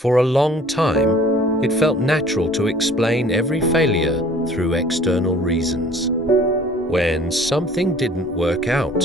For a long time, it felt natural to explain every failure through external reasons. When something didn't work out,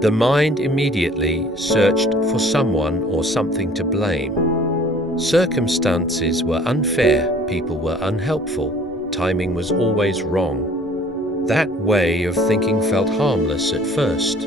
the mind immediately searched for someone or something to blame. Circumstances were unfair, people were unhelpful, timing was always wrong. That way of thinking felt harmless at first.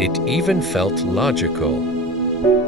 It even felt logical.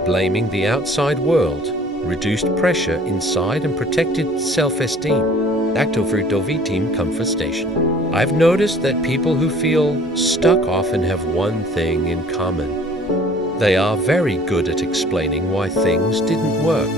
Blaming the outside world reduced pressure inside and protected self-esteem. Back to Fruitovitim Comfort Station. I've noticed that people who feel stuck often have one thing in common. They are very good at explaining why things didn't work.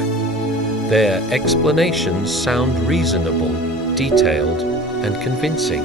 Their explanations sound reasonable, detailed, and convincing.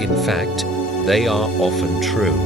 In fact, they are often true.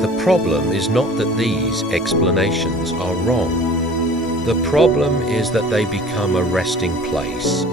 The problem is not that these explanations are wrong. The problem is that they become a resting place.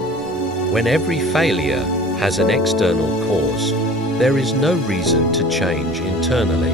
When every failure has an external cause, there is no reason to change internally.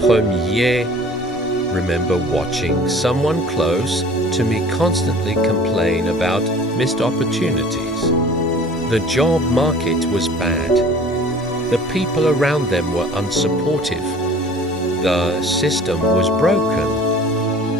Premier, remember watching someone close to me constantly complain about missed opportunities. The job market was bad. The people around them were unsupportive. The system was broken.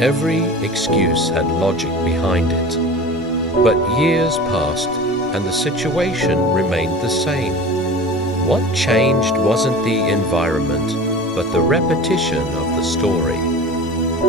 Every excuse had logic behind it. But years passed and the situation remained the same. What changed wasn't the environment, but the repetition of the story.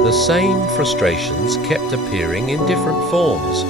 The same frustrations kept appearing in different forms,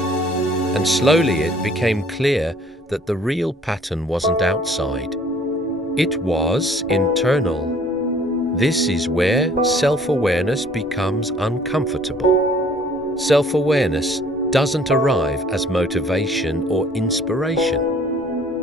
and slowly it became clear that the real pattern wasn't outside. It was internal. This is where self-awareness becomes uncomfortable. Self-awareness doesn't arrive as motivation or inspiration.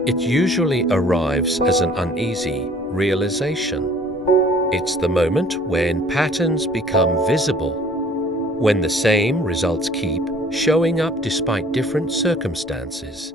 It usually arrives as an uneasy realization. It's the moment when patterns become visible, when the same results keep showing up despite different circumstances,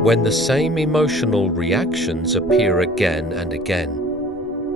when the same emotional reactions appear again and again.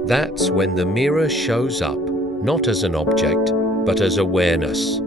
That's when the mirror shows up, not as an object, but as awareness.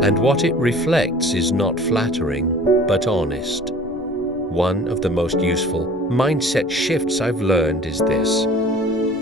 And what it reflects is not flattering, but honest. One of the most useful mindset shifts I've learned is this: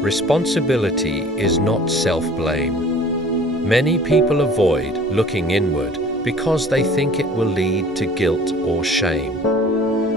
responsibility is not self-blame. Many people avoid looking inward because they think it will lead to guilt or shame.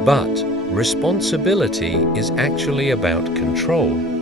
But responsibility is actually about control.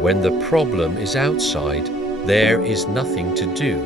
When the problem is outside, there is nothing to do.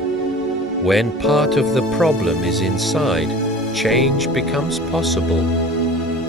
When part of the problem is inside, change becomes possible.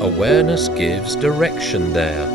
Awareness gives direction there.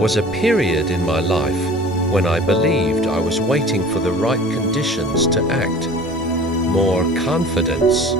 Was a period in my life when I believed I was waiting for the right conditions to act. More confidence,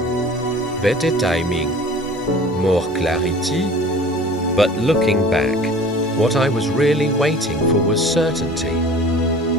better timing, more clarity. But looking back, what I was really waiting for was certainty.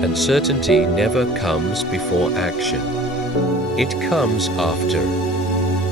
And certainty never comes before action. It comes after.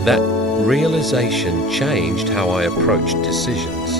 That realization changed how I approached decisions.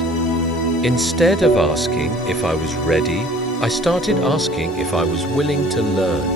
Instead of asking if I was ready, I started asking if I was willing to learn.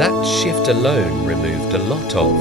That shift alone removed a lot of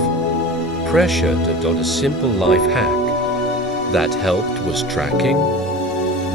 pressure on a simple life hack. That helped was tracking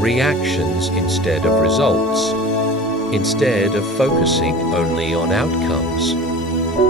reactions instead of results, instead of focusing only on outcomes.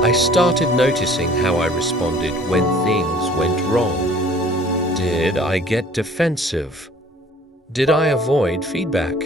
I started noticing how I responded when things went wrong. Did I get defensive? Did I avoid feedback?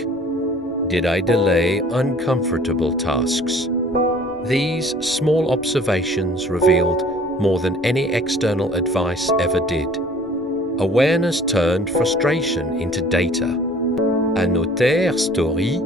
Did I delay uncomfortable tasks? These small observations revealed more than any external advice ever did. Awareness turned frustration into data. A notaire story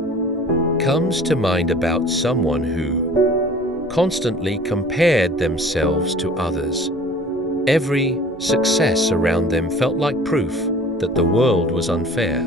comes to mind about someone who constantly compared themselves to others. Every success around them felt like proof that the world was unfair.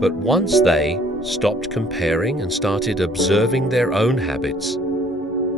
But once they stopped comparing and started observing their own habits,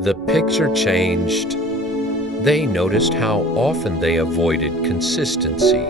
the picture changed. They noticed how often they avoided consistency,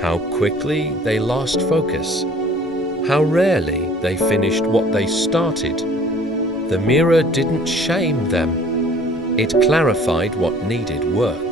how quickly they lost focus, how rarely they finished what they started. The mirror didn't shame them. It clarified what needed work.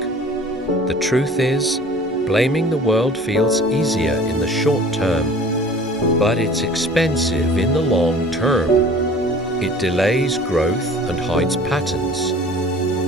The truth is, blaming the world feels easier in the short term, but it's expensive in the long term. It delays growth and hides patterns.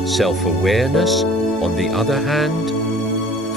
Self-awareness, on the other hand,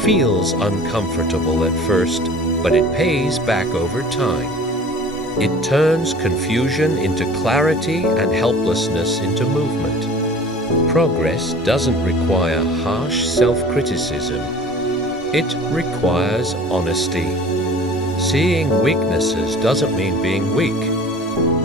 feels uncomfortable at first, but it pays back over time. It turns confusion into clarity and helplessness into movement. Progress doesn't require harsh self-criticism. It requires honesty. Seeing weaknesses doesn't mean being weak.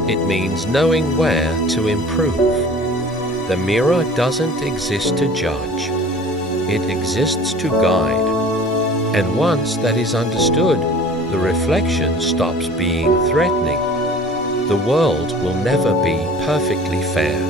It means knowing where to improve. The mirror doesn't exist to judge. It exists to guide. And once that is understood, the reflection stops being threatening. The world will never be perfectly fair.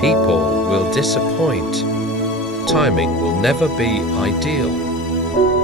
People will disappoint. Timing will never be ideal.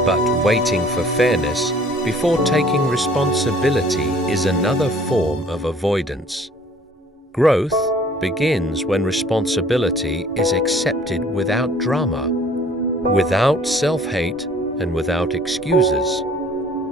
But waiting for fairness before taking responsibility is another form of avoidance. Growth begins when responsibility is accepted without drama, without self-hate, and without excuses.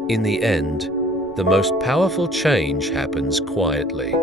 In the end, the most powerful change happens quietly,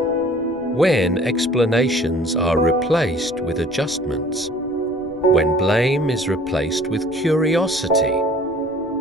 when explanations are replaced with adjustments, when blame is replaced with curiosity,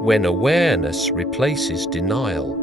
when awareness replaces denial.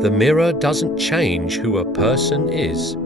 The mirror doesn't change who a person is.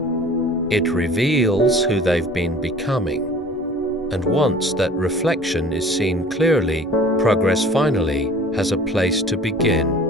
It reveals who they've been becoming. And once that reflection is seen clearly, progress finally has a place to begin.